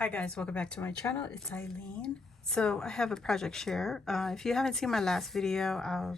Hi guys, welcome back to my channel. It's Eileen. So I have a project share. If you haven't seen my last video, I'll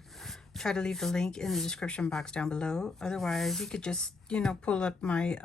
try to leave the link in the description box down below. Otherwise, you could just, pull up my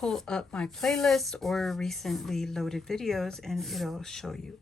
playlist or recently loaded videos and it'll show you.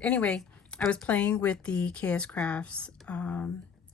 Anyway, I was playing with the Kscraft's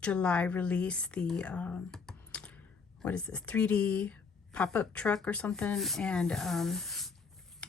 July release, the what is this, 3D pop-up truck or something, and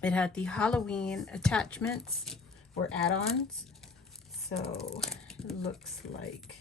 it had the Halloween attachments or add-ons. So it looks like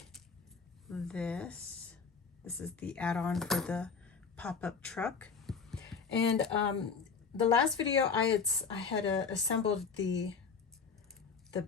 this. This is the add-on for the pop-up truck. And the last video I had assembled the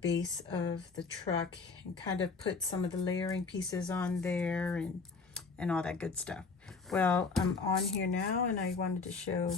base of the truck and kind of put some of the layering pieces on there and all that good stuff. Well, I'm on here now and I wanted to show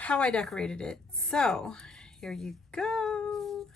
how I decorated it. So here you go.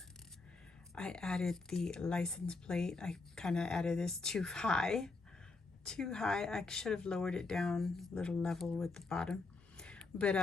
I added the license plate. I kind of added this too high. I should have lowered it down a little level with the bottom. But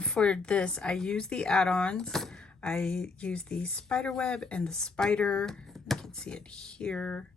for this, I used the add-ons. I used the spider web and the spider. You can see it here.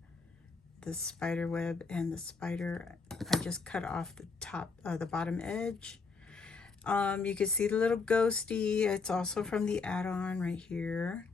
The spider web and the spider. I just cut off the top, the bottom edge. You can see the little ghosty. It's also from the add-on right here.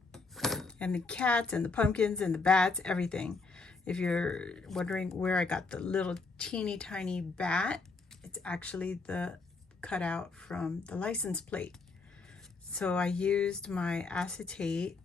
And the cats and the pumpkins and the bats, everything. If you're wondering where I got the little teeny tiny bat, it's actually the cutout from the license plate. So I used my acetate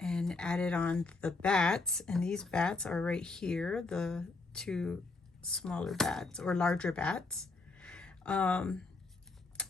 and added on the bats, and these bats are right here, the two smaller bats or larger bats.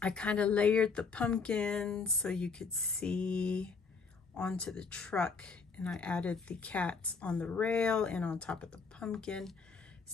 I kind of layered the pumpkins so you could see onto the truck, and I added the cats on the rail and on top of the pumpkin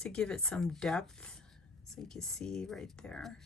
to give it some depth, so you can see right there.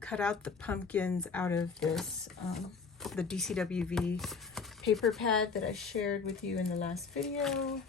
Cut out the pumpkins out of this the DCWV paper pad that I shared with you in the last video.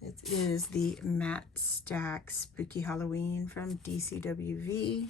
It is the Matte Stack Spooky Halloween from DCWV.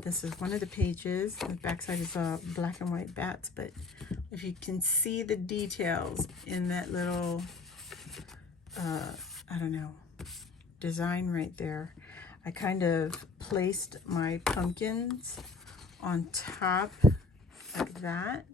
This is one of the pages. The backside is black and white bats, but if you can see the details in that little, I don't know, design right there. I kind of placed my pumpkins on top like that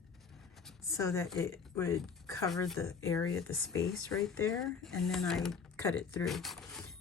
so that it would cover the area, the space right there, and then I cut it through.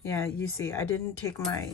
Yeah, you see, I didn't take my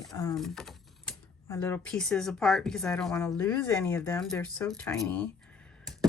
my little pieces apart because I don't want to lose any of them. They're so tiny.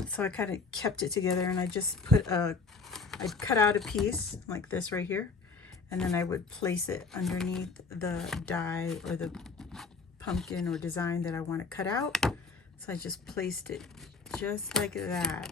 So I kind of kept it together, and I just put I'd cut out a piece like this right here, and then I would place it underneath the die or the pumpkin or design that I want to cut out. So I just placed it just like that.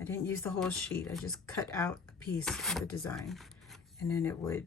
I didn't use the whole sheet. I just cut out a piece of the design, and then it would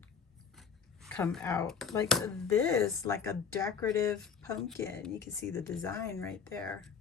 come out like this, like a decorative pumpkin. You can see the design right there.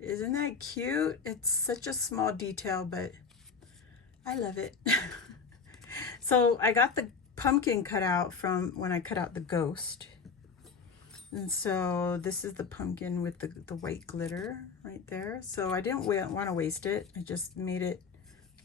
Isn't that cute? It's such a small detail, but I love it. So I got the pumpkin cut out from when I cut out the ghost. And so this is the pumpkin with the white glitter right there. So I didn't want to waste it. I just made it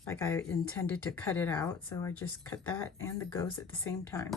like I intended to cut it out. So I just cut that and the ghost at the same time.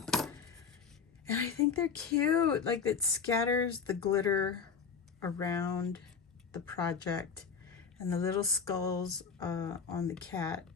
And I think they're cute. Like, it scatters the glitter around the project, and the little skulls on the cat.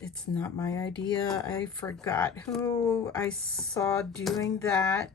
It's not my idea. I forgot who I saw doing that.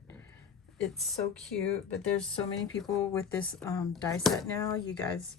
It's so cute, but there's so many people with this die set now. You guys,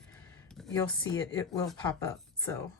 you'll see it. It will pop up. So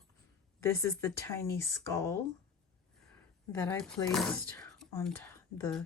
this is the tiny skull that I placed on the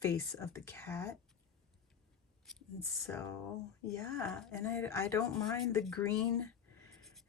face of the cat. And so yeah, and I don't mind the green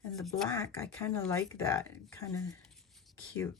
and the black. I kind of like that, kind of cute.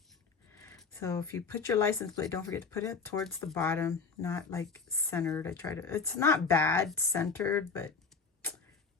So if you put your license plate, don't forget to put it towards the bottom, not like centered. I try to, it's not bad centered, but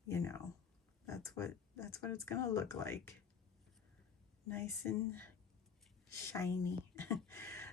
you know, that's what it's gonna look like. Nice and shiny.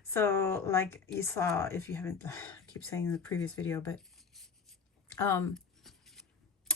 So like you saw, if you haven't, I keep saying in the previous video, but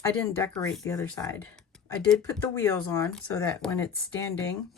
I didn't decorate the other side. I did put the wheels on so that when it's standing,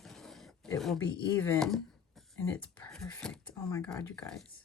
it will be even, and it's perfect. Oh my God, you guys.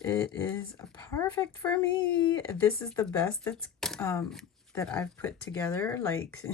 It is perfect for me. This is the best that I've put together, like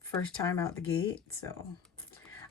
first time out the gate. So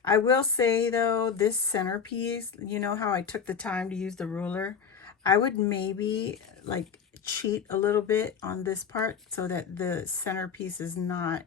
I will say though, this centerpiece, you know how I took the time to use the ruler? I would maybe like cheat a little bit on this part so that the centerpiece is not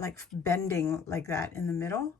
like bending like that in the middle.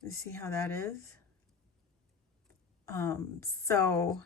You see how that is? So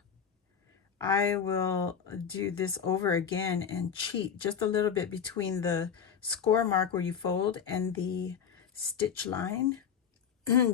I will do this over again and cheat just a little bit between the score mark where you fold and the stitch line,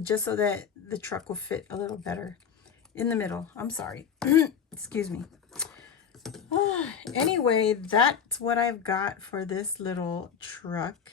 just so that the truck will fit a little better in the middle. I'm sorry. Excuse me. Anyway, that's what I've got for this little truck.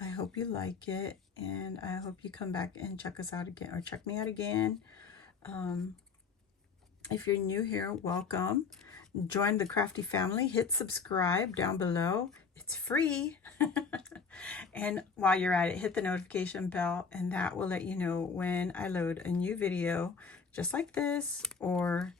I hope you like it, and I hope you come back and check us out again, or check me out again. If you're new here, welcome. Join the crafty family. Hit subscribe down below. It's free. And while you're at it, hit the notification bell, and that will let you know when I load a new video just like this, or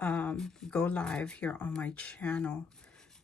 go live here on my channel.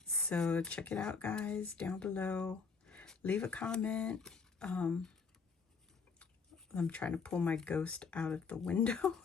So check it out, guys, down below. Leave a comment. I'm trying to pull my ghost out of the window.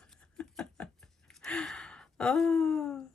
Oh,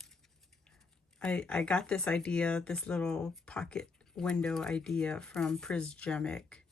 I got this idea, this little pocket window idea from Prisgemic,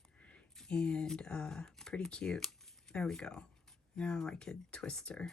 and pretty cute. There we go. Now I could twist her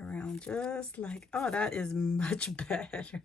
around just like, oh, that is much better.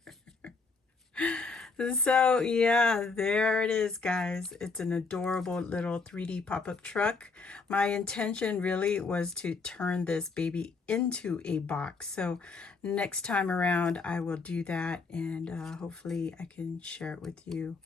So yeah, there it is, guys. It's an adorable little 3D pop-up truck. My intention really was to turn this baby into a box. So next time around, I will do that, and hopefully I can share it with you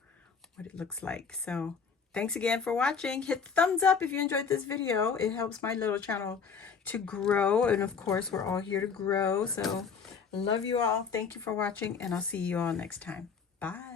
what it looks like. So thanks again for watching. Hit the thumbs up if you enjoyed this video. It helps my little channel to grow, and of course, we're all here to grow. So love you all. Thank you for watching, and I'll see you all next time. Bye.